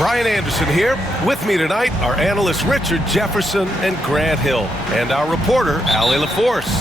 Brian Anderson here. With me tonight, our analysts Richard Jefferson and Grant Hill, and our reporter, Allie LaForce.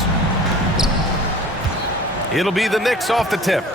It'll be the Knicks off the tip.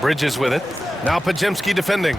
Bridges with it. Now Pajemski defending.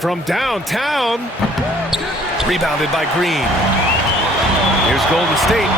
From downtown. Rebounded by Green. Here's Golden State.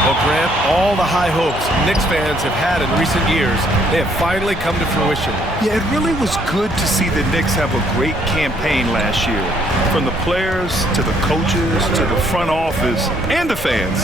Well, Grant, all the high hopes Knicks fans have had in recent years, they have finally come to fruition. Yeah, it really was good to see the Knicks have a great campaign last year. From the players to the coaches to the front office and the fans.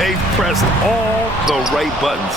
They've pressed all the right buttons.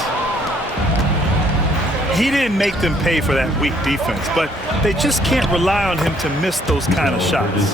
He didn't make them pay for that weak defense, but they just can't rely on him to miss those kind of shots.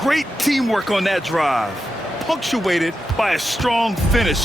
Great teamwork on that drive, punctuated by a strong finish.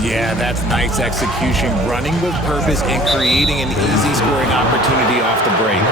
Yeah, that's nice execution, running with purpose and creating an easy scoring opportunity off the break.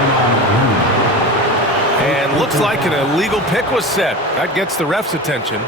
And looks like an illegal pick was set. That gets the ref's attention.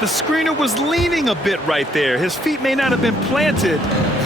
The screener was leaning a bit right there. His feet may not have been planted.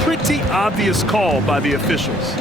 Pretty obvious call by the officials.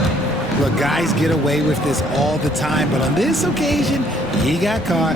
Look, guys get away with this all the time, but on this occasion, he got caught.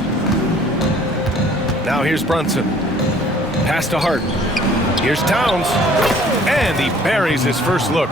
Now here's Brunson. Pass to Hart. Here's Towns. And he buries his first look.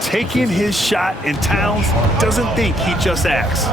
Taking his shot, and Towns doesn't think, he just acts.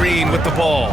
Green with the ball.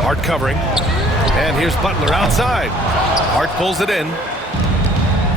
Hart covering. And here's Butler outside. Hart pulls it in.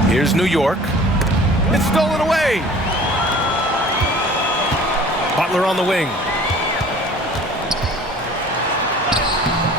Here's New York. It's stolen away. Butler on the wing.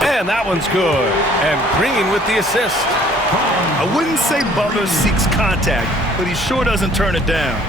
And that one's good. And Green with the assist. I wouldn't say Butler seeks contact, but he sure doesn't turn it down.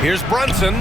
Here's Brunson.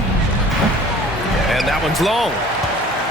And that one's long.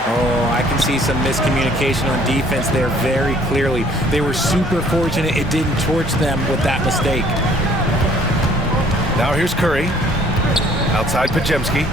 Oh, I can see some miscommunication on defense there very clearly. They were super fortunate it didn't torch them with that mistake. Now here's Curry. Outside Pajemski.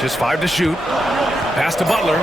Just 5 to shoot. Pass to Butler.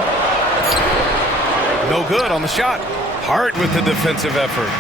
No good on the shot. Hart with the defensive effort.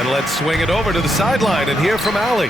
And let's swing it over to the sideline and hear from Allie.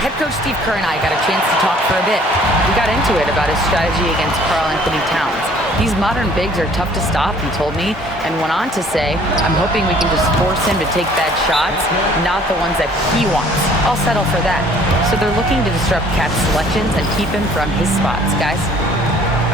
Head coach Steve Kerr and I got a chance to talk for a bit. We got into it about his strategy against Karl-Anthony Towns. These modern bigs are tough to stop, he told me, and went on to say, I'm hoping we can just force him to take bad shots, not the ones that he wants. I'll settle for that. So they're looking to disrupt Cat's selections and keep him from his spots, guys.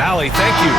Allie, thank you.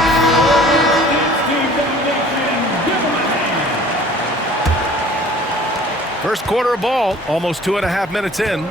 First quarter of ball, almost 2.5 minutes in.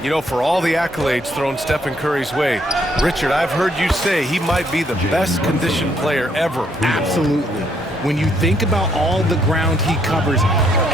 You know, for all the accolades thrown Stephen Curry's way, Richard, I've heard you say he might be the best conditioned player ever. Absolutely. When you think about all the ground he covers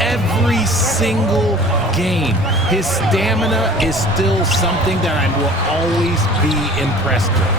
every single game, his stamina is still something that I will always be impressed with.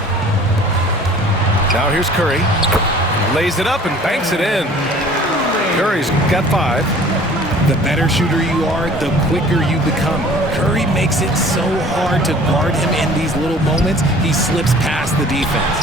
Now here's Curry. Lays it up and banks it in. Curry's got 5. The better shooter you are, the quicker you become. Curry makes it so hard to guard him in these little moments. He slips past the defense.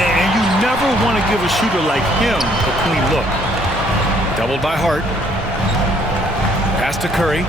And you never want to give a shooter like him a clean look. Doubled by Hart. Pass to Curry.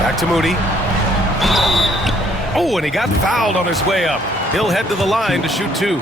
Back to Moody. Oh, and he got fouled on his way up. He'll head to the line to shoot 2.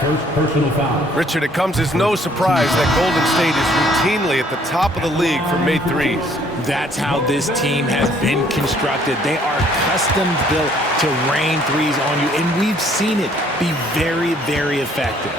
First personal foul. Richard, it comes as no surprise that Golden State is routinely at the top of the league for made threes. That's how this team has been constructed. They are custom built to rain threes on you, and we've seen it be very, very effective.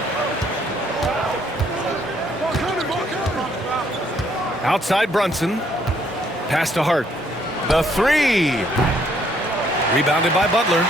Outside Brunson. Pass to Hart. The 3. Rebounded by Butler.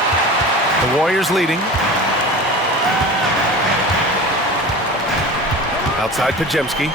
The Warriors leading. Outside Pajemski.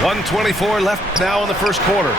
.124 left now in the first quarter.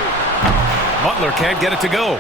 Butler can't get it to go.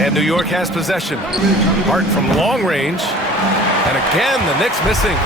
And New York has possession. Hart from long range. And again, the Knicks missing.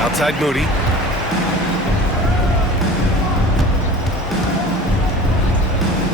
Outside Moody.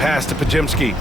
Pass to Pajemski.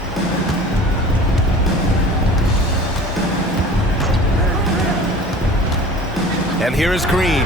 And here is Green.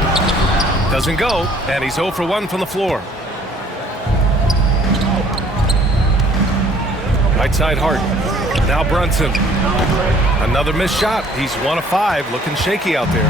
Doesn't go, and he's 0 for 1 from the floor. Right side Hart. Now Brunson. Another missed shot. He's 1 of 5, looking shaky out there.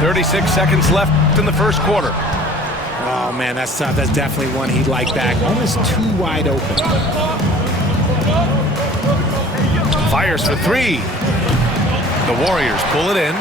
"36 seconds left in the first quarter. Oh, man, that's tough. That's definitely one he'd like back. Almost too wide open. Fires for 3. The Warriors pull it in.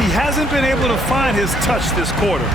He hasn't been able to find his touch this quarter.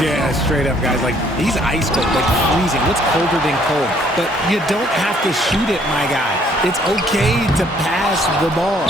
Yeah, straight up, guys. Like, he's ice cold, like freezing. What's colder than cold? But you don't have to shoot it, my guy. It's okay to pass the ball.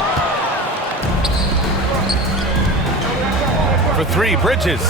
For 3, Bridges.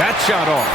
That shot off.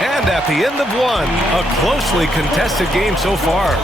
And at the end of 1, a closely contested game so far.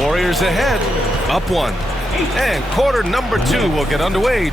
Warriors ahead, up 1. And quarter number 2 will get underway.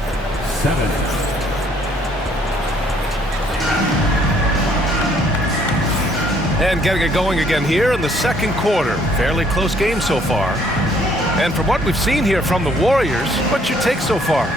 7. And getting it going again here in the second quarter. Fairly close game so far. And from what we've seen here from the Warriors, what's your take so far?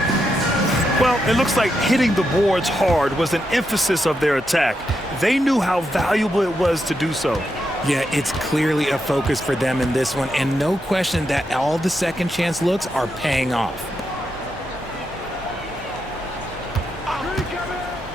Well, it looks like hitting the boards hard was an emphasis of their attack. They knew how valuable it was to do so. Yeah, it's clearly a focus for them in this one, and no question that all the second chance looks are paying off.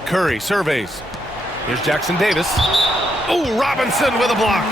Curry surveys. Here's Jackson Davis. Oh, Robinson with a block.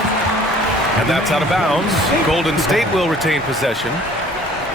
And that's out of bounds. Golden State will retain possession.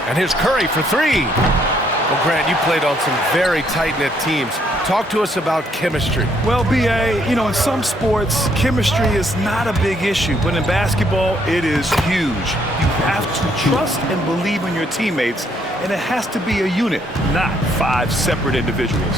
And here's Curry for 3. Well, Grant, you played on some very tight-knit teams. Talk to us about chemistry. Well, B.A., you know, in some sports, chemistry is not a big issue, but in basketball, it is huge. You have to trust and believe in your teammates, and it has to be a unit, not 5 separate individuals.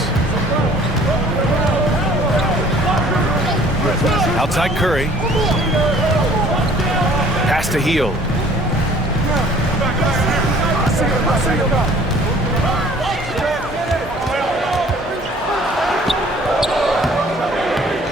Outside Curry. Pass to Hield.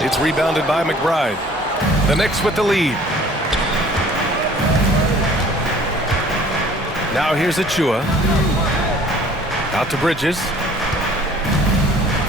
It's rebounded by McBride. The Knicks with the lead. Now here's Achua. Out to Bridges.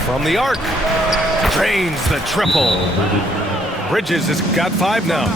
From the arc. Drains the triple. Bridges has got 5 now.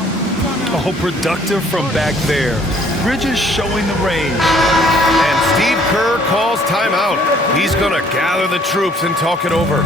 Oh, productive from back there. Bridges showing the range. And Steve Kerr calls timeout. He's going to gather the troops and talk it over.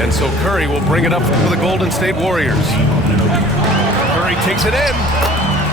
And so Curry will bring it up for the Golden State Warriors. Curry takes it in.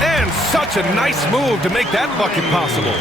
And such a nice move to make that bucket possible.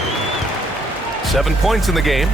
7 points in the game.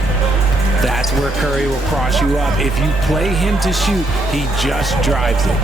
That's where Curry will cross you up. If you play him to shoot, he just drives it.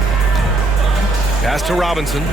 Pass to Robinson.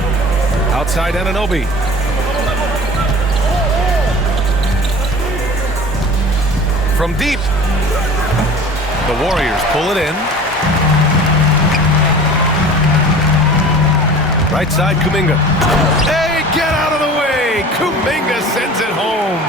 Outside Anunoby. From deep. The Warriors pull it in. Right side, Kuminga. Hey, get out of the way! Kuminga sends it home.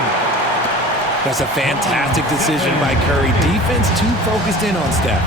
That's a fantastic decision by Curry. Defense too focused in on Steph.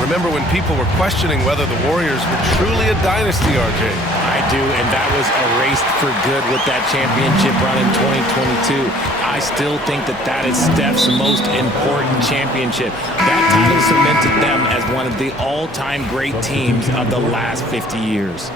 Remember when people were questioning whether the Warriors were truly a dynasty, RJ? I do, and that was erased for good with that championship run in 2022. I still think that is Steph's most important championship. That title cemented them as one of the all-time great teams of the last 50 years.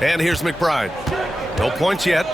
And here's McBride. No points yet.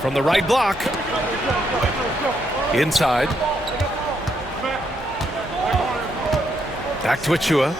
From the right block. Inside. Back to Achua.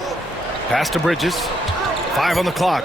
Pass to Bridges. 5 on the clock.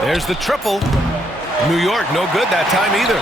There's the triple. New York, no good that time either.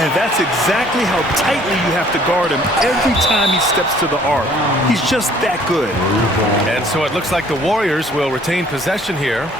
And that's exactly how tightly you have to guard him every time he steps to the arc. He's just that good. And so it looks like the Warriors will retain possession here.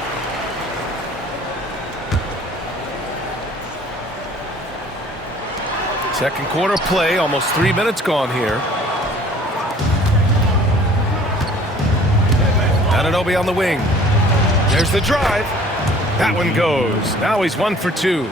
Second quarter play, almost 3 minutes gone here. Anunoby on the wing. There's the drive. That one goes. Now he's 1 for 2.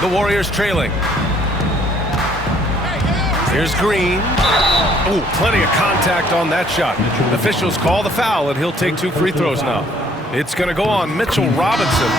The Warriors trailing. Here's Green. Ooh, Plenty of contact on that shot. Officials call the foul, and he'll take 2 free throws now. It's going to go on Mitchell Robinson.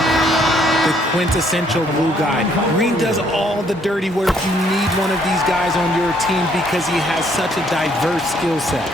The quintessential glue guy. Green does all the dirty work. You need one of these guys on your team because he has such a diverse skill set.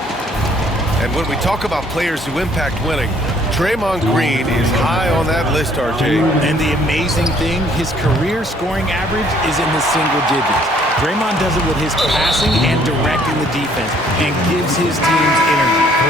And when we talk about players who impact winning, Draymond Green is high on that list, RJ. And the amazing thing, his career scoring average is in the single digits. Draymond does it with his passing and directing the defense and gives his teams energy.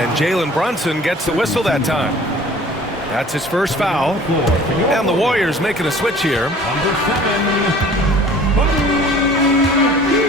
And Jalen Brunson gets the whistle that time. That's his first foul. And the Warriors making a switch here.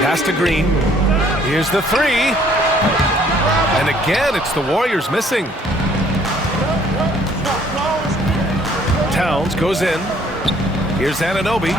Pass to Green. Here's the 3. And again, it's the Warriors missing. Towns goes in. Here's Anunoby.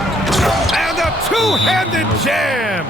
And a two-handed jam!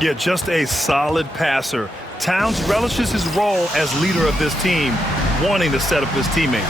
Yeah, just a solid passer. Towns relishes his role as leader of this team, wanting to set up his teammates.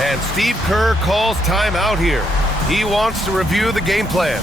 And Steve Kerr calls timeout here. He wants to review the game plan.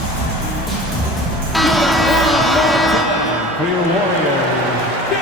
For your Warriors, 15.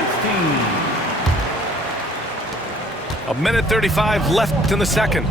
A minute 35 left in the second.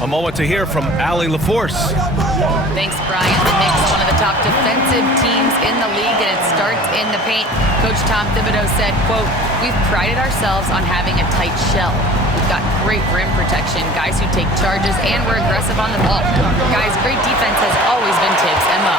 A moment to hear from Allie LaForce. Thanks, Brian. The Knicks, one of the top defensive teams in the league, and it starts in the paint. Coach Tom Thibodeau said, quote, "We've prided ourselves on having a tight shell. We've got great rim protection, guys who take charges, and we're aggressive on the ball. Guys, great defense has always been Tibbs' MO."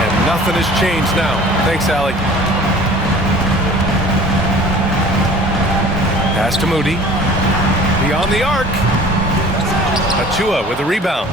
And nothing has changed now. Thanks, Allie. Pass to Moody. Beyond the arc. Achua with a rebound.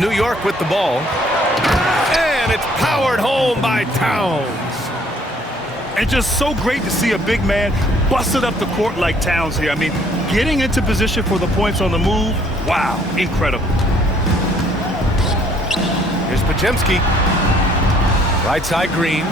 New York with the ball. And it's powered home by Towns. And just so great to see a big man busted up the court like Towns here. I mean, getting into position for the points on the move, wow, incredible. Here's Podziemski. Right side Green.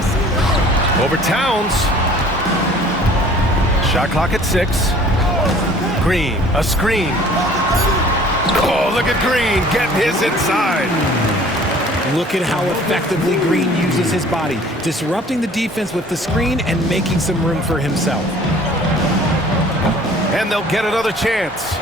Over Towns. Shot clock at 6. Green, a screen. Oh, look at Green getting his inside. Look at how effectively Green uses his body, disrupting the defense with the screen and making some room for himself. And they'll get another chance.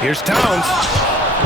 Here's Towns.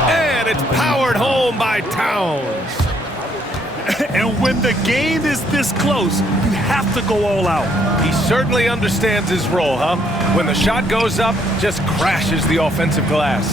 And it's powered home by Towns. And when the game is this close, you have to go all out. He certainly understands his role, huh? When the shot goes up, just crashes the offensive glass.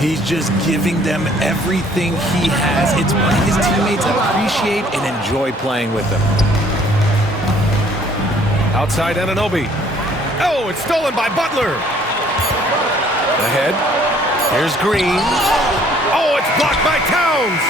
He's just giving them everything he has. It's what his teammates appreciate and enjoy playing with him. Outside Anunoby. Oh, it's stolen by Butler. Ahead. Here's Green. Oh, it's blocked by Towns.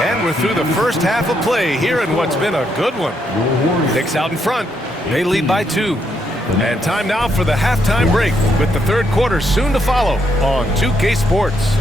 And we're through the first half of play here in what's been a good one. Knicks out in front. They lead by 2. And time now for the halftime break with the third quarter soon to follow on 2K Sports.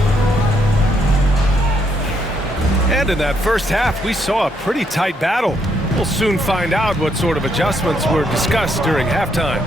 And in that first half, we saw a pretty tight battle. We'll soon find out what sort of adjustments were discussed during halftime.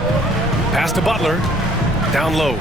Pass to Butler. Down low.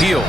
Heel.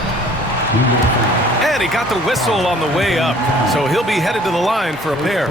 And he got the whistle on the way up, so he'll be headed to the line for a pair.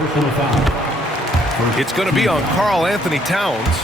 It's going to be on Karl Anthony Towns.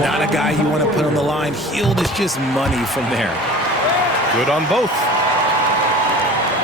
Not a guy you want to put on the line. Hield is just money from there. Good on both.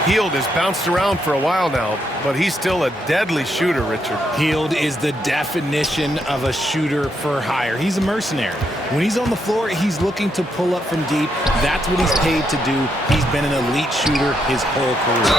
Hield has bounced around for a while now, but he's still a deadly shooter, Richard. Hield is the definition of a shooter for hire. He's a mercenary. When he's on the floor, he's looking to pull up from deep. That's what he's paid to do. He's been an elite shooter his whole career.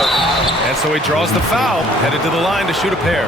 And so he draws the foul, headed to the line to shoot a pair.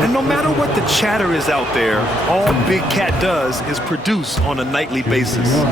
And no matter what the chatter is out there, all Big Cat does is produce on a nightly basis.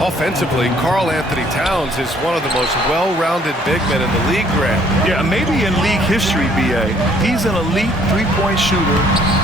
Offensively, Karl Anthony Towns is one of the most well-rounded big men in the league, Grant. Yeah, maybe in league history, B.A. He's an elite three-point shooter,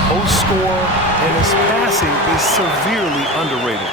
post scorer, and his passing is severely underrated.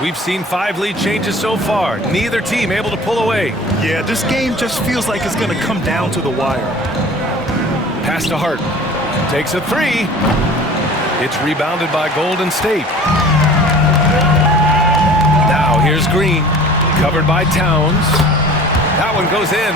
We've seen 5 lead changes so far. Neither team able to pull away. Yeah, this game just feels like it's going to come down to the wire. Pass to Hart. Takes a 3. It's rebounded by Golden State. Now here's Green. Covered by Towns. That one goes in.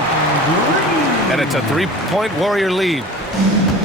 And it's a 3-point Warrior lead.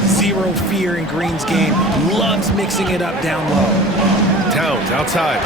0 zero fear in Green's game. Loves mixing it up down low. Towns outside.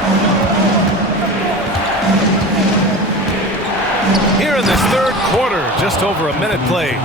Here in this third quarter, just over a minute played.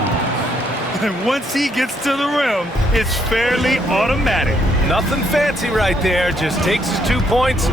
And once he gets to the rim, it's fairly automatic. Nothing fancy right there. Just takes his 2 points,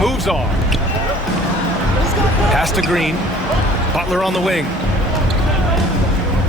moves on. Pass to Green. Butler on the wing.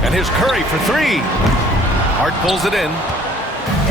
And here's Curry for three. Hart pulls it in.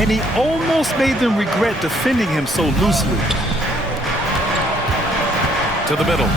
And he almost made them regret defending him so loosely. To the middle.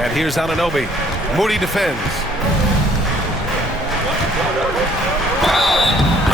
And here's Anunoby. Moody defends.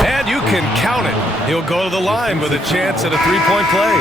And you can count it. He'll go to the line with a chance at a three-point play.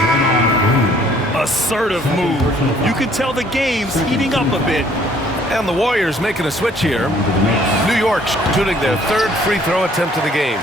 Assertive move. You can tell the game's heating up a bit. And the Warriors making a switch here. New York shooting their third free throw attempt of the game.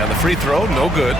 And the free throw, no good.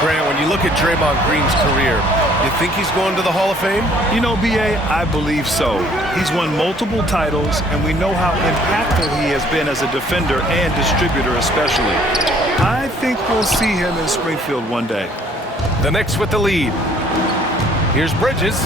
Grant, when you look at Draymond Green's career, you think he's going to the Hall of Fame? You know, B.A., I believe so. He's won multiple titles, and we know how impactful he has been as a defender and distributor especially. I think we'll see him in Springfield one day. The Knicks with the lead. Here's Bridges.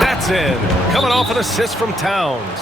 That's in. Coming off an assist from Towns.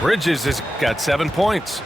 Bridges has got 7 points.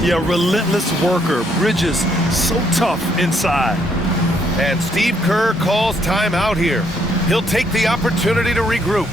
Yeah, relentless worker. Bridges, so tough inside. And Steve Kerr calls timeout here. He'll take the opportunity to regroup.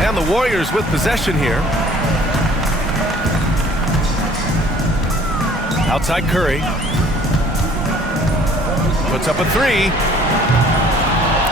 And the Warriors with possession here. Outside Curry. Puts up a three.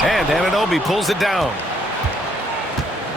And Anunoby pulls it down.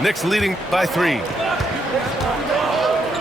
Knicks leading by 3.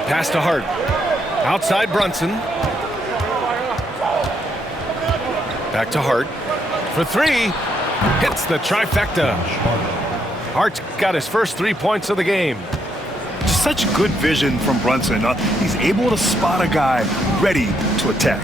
Pass to Hart. Outside Brunson. Back to Hart. For 3. Hits the trifecta. Hart's got his first 3 points of the game. Such good vision from Brunson. He's able to spot a guy ready to attack.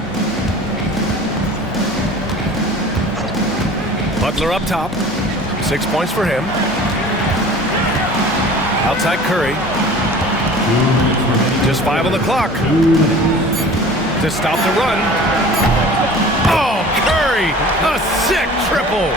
Butler up top. 6 points for him. Outside Curry. Just 5 on the clock. To stop the run. Oh, Curry! A sick triple!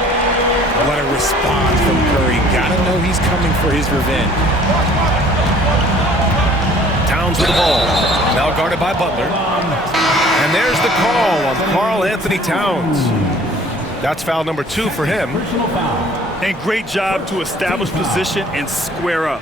What a response from Curry. Gotta know he's coming for his revenge. Towns with the ball. Now guarded by Butler. And there's the call on Karl Anthony Towns. That's foul number 2 for him. And great job to establish position and square up.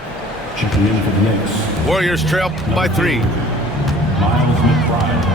Checking in for the Knicks. Warriors trail by 3. Miles McBride.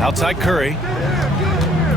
Outside Curry.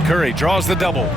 Curry draws the double.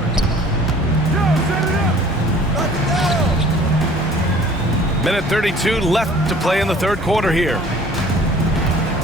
Minute 32 left to play in the third quarter here.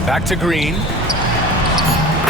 Back to Green.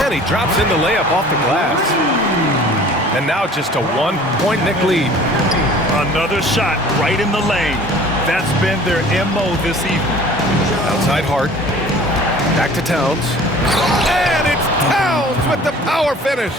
And he drops in the layup off the glass. And now just a 1-point Knick lead. Another shot right in the lane. That's been their MO this evening. Outside Hart. Back to Towns. And it's Towns with the power finish.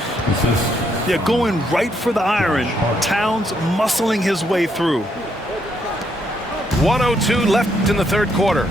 Yeah, going right for the iron. Towns muscling his way through. 1:02 left in the third quarter.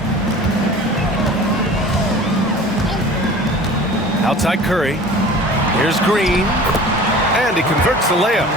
Outside Curry. Here's Green. And he converts the layup.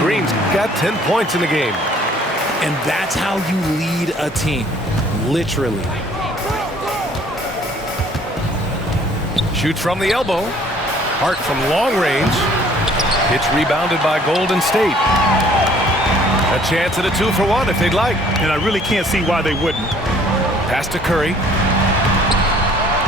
Green's got 10 points in the game. And that's how you lead a team. Literally. Shoots from the elbow. Hart from long range. It's rebounded by Golden State. A chance at a 2-for-1 if they'd like. And I really can't see why they wouldn't. Pass to Curry.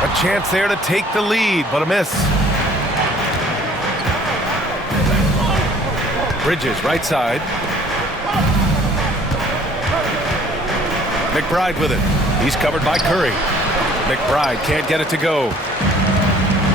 A chance there to take the lead, but a miss. Bridges, right side. McBride with it. He's covered by Curry. McBride can't get it to go.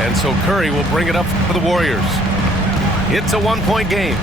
And so Curry will bring it up for the Warriors. It's a 1-point game.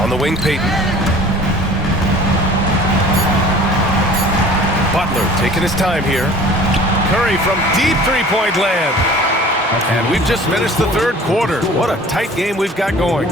On the wing, Payton. Butler taking his time here. Curry from deep three-point land. And we've just finished the third quarter. What a tight game we've got going.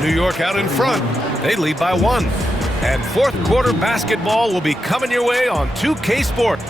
New York out in front. They lead by 1. And fourth quarter basketball will be coming your way on 2K Sport.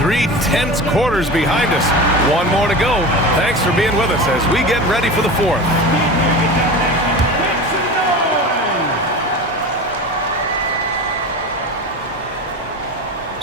Three tense quarters behind us. One more to go. Thanks for being with us as we get ready for the fourth.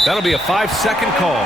That'll be a 5-second call.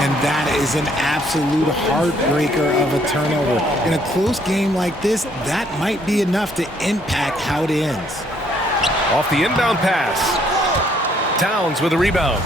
And that is an absolute heartbreaker of a turnover. In a close game like this, that might be enough to impact how it ends. Off the inbound pass. Towns with a rebound.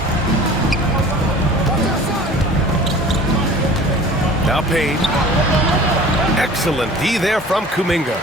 Now Payne. Excellent D there from Kuminga.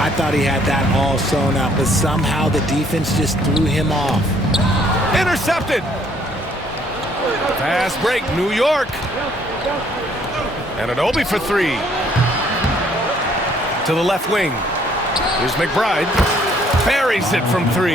I thought he had that all sewn up, but somehow the defense just threw him off. Intercepted. Fast break, New York. And an Obi for 3. To the left wing. Here's McBride. Buries it from 3.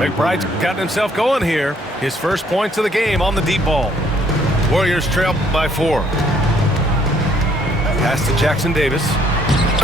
McBride's gotten himself going here. His first points of the game on the deep ball. Warriors trail by 4. Pass to Jackson Davis.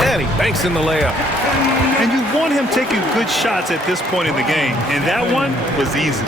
And he banks in the layup. And you want him taking good shots at this point in the game. And that one was easy.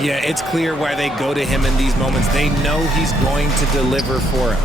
Yeah, it's clear why they go to him in these moments. They know he's going to deliver for them.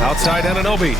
Outside Anunoby.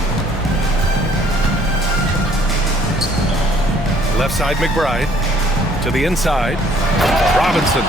Left side McBride. To the inside. Robinson.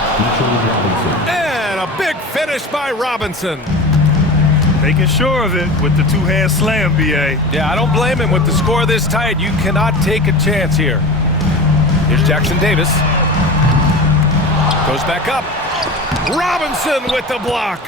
And a big finish by Robinson. Making sure of it with the two-hand slam, B.A. Yeah, I don't blame him with the score this tight. You cannot take a chance here. Here's Jackson Davis. Goes back up. Robinson with the block.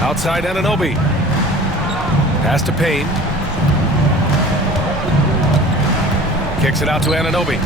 Outside Anunoby. Pass to Payne. Kicks it out to Anunoby.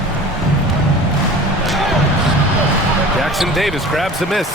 Jackson Davis grabs the miss.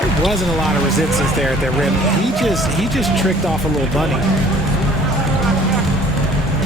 There wasn't a lot of resistance there at the rim. He just tricked off a little bunny.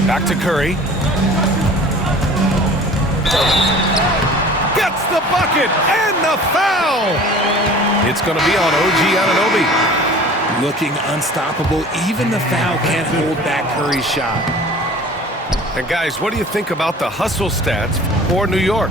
Back to Curry. Gets the bucket and the foul. It's going to be on OG Anunoby. Looking unstoppable. Even the foul can't hold back Curry's shot. And guys, what do you think about the hustle stats for New York?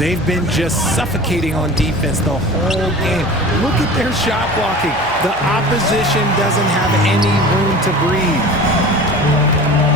They've been just suffocating on defense the whole game. Look at their shot blocking. The opposition doesn't have any room to breathe.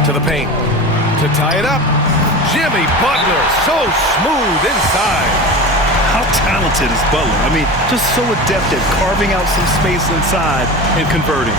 To the paint. To tie it up. Jimmy Butler, so smooth inside. How talented is Butler? I mean, just so adept at carving out some space inside and converting.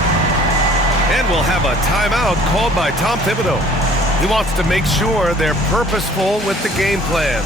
And we'll have a timeout called by Tom Thibodeau. He wants to make sure they're purposeful with the game plan.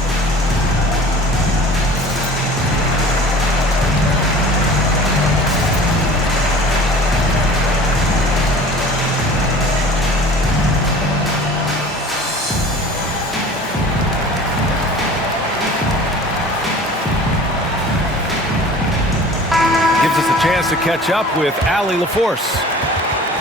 Gives us a chance to catch up with Allie LaForce.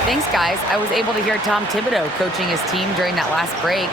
Thanks, guys. I was able to hear Tom Thibodeau coaching his team during that last break.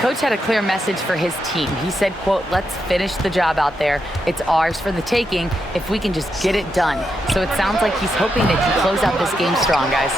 Coach had a clear message for his team. He said, quote, "Let's finish the job out there. It's ours for the taking if we can just get it done." So it sounds like he's hoping they can close out this game strong, guys.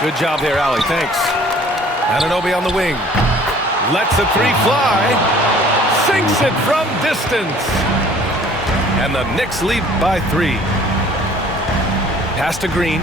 Good job there, Allie. Thanks. Anunoby on the wing. Lets the 3 fly. Sinks it from distance. And the Knicks lead by 3. Pass to Green.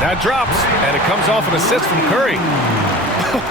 That drops, and it comes off an assist from Curry.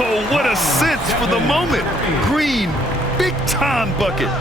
Oh, what assist for the moment. Green, big-time bucket.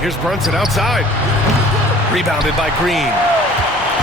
Here's Brunson outside. Rebounded by Green.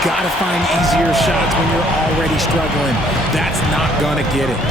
Gotta find easier shots when you're already struggling. That's not gonna get it.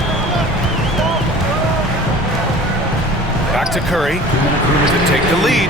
Back to Curry to take the lead.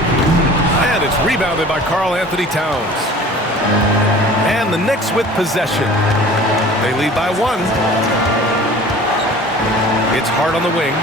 And it's rebounded by Karl Anthony Towns. And the Knicks with possession. They lead by 1. It's Hart on the wing.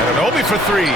And an Obi for 3.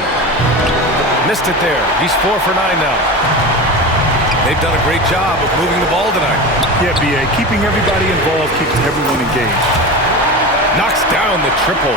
Missed it there. He's 4 for 9 now. They've done a great job of moving the ball tonight. Yeah, B.A., keeping everybody involved keeps everyone engaged. Knocks down the triple.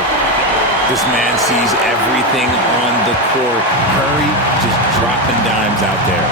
This man sees everything on the court. Curry just dropping dimes out there.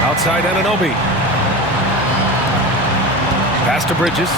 Outside Anunoby. Pass to Bridges.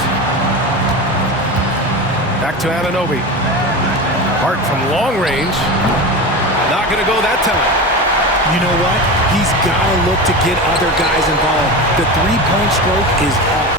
Back to Anunoby. Hart from long range. Not going to go that time. You know what? He's got to look to get other guys involved. The three-point stroke is off.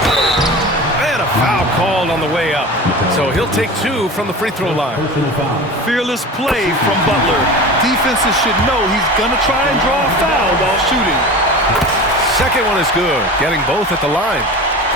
And a foul called on the way up. So he'll take 2 from the free throw line. Fearless play from Butler. Defenses should know he's going to try and draw a foul while shooting. Second one is good, getting both at the line.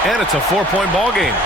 And it's a 4-point ball game.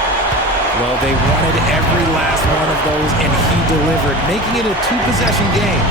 Well, they wanted every last one of those, and he delivered, making it a 2-possession game.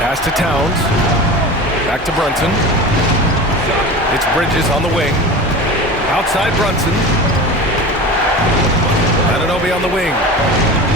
Pass to Towns. Back to Brunson. It's Bridges on the wing. Outside Brunson. Anunoby on the wing.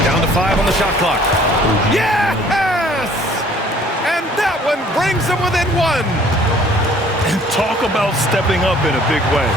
Down to 5 on the shot clock. Yes! And that one brings them within 1. And talk about stepping up in a big way.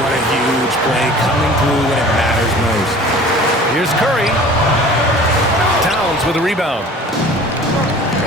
What a huge play, coming through when it matters most. Here's Curry. Towns with a rebound.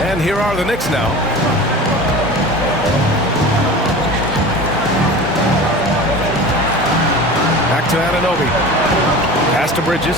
And here are the Knicks now. Back to Anunoby. Pass to Bridges.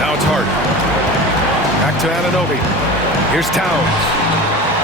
Now it's Hart. Back to Anunoby. Here's Towns.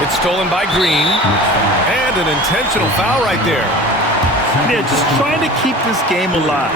It's stolen by Green. And an intentional foul right there. Yeah, just trying to keep this game alive.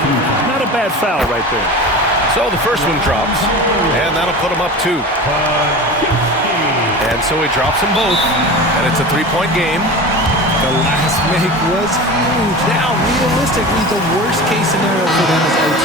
Not a bad foul right there. So the first one drops. And that'll put him up 2. And so he drops them both. And it's a 3-point game. The last make was huge. Now, realistically, the worst-case scenario for them is OT.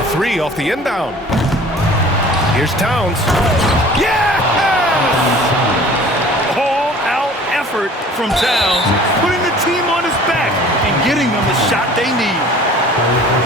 A 3 off the inbound. Here's Towns. Yes! All-out effort from Towns, putting the team on his back and getting them the shot they need.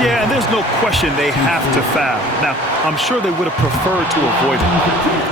Yeah, and there's no question they have to foul. Now, I'm sure they would have preferred to avoid it.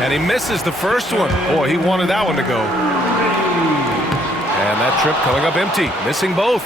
And he misses the first one. Boy, he wanted that one to go. And that trip coming up empty, missing both.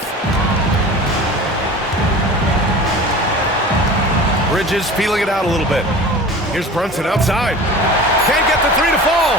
Bridges feeling it out a little bit. Here's Brunson outside. Can't get the 3 to fall.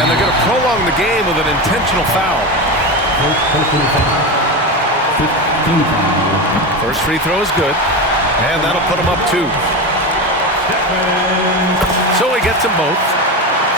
And they're going to prolong the game with an intentional foul. First free throw is good. And that'll put him up 2. So he gets them both.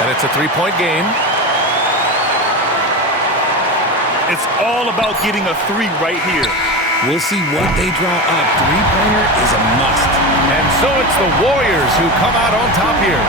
And it's a 3-point game. It's all about getting a 3 right here. We'll see what they draw up. Three-pointer is a must. And so it's the Warriors who come out on top here.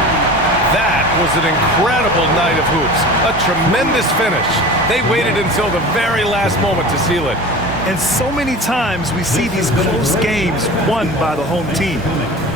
That was an incredible night of hoops. A tremendous finish. They waited until the very last moment to seal it. And so many times we see these close games won by the home team.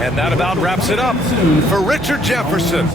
And that about wraps it up for Richard Jefferson.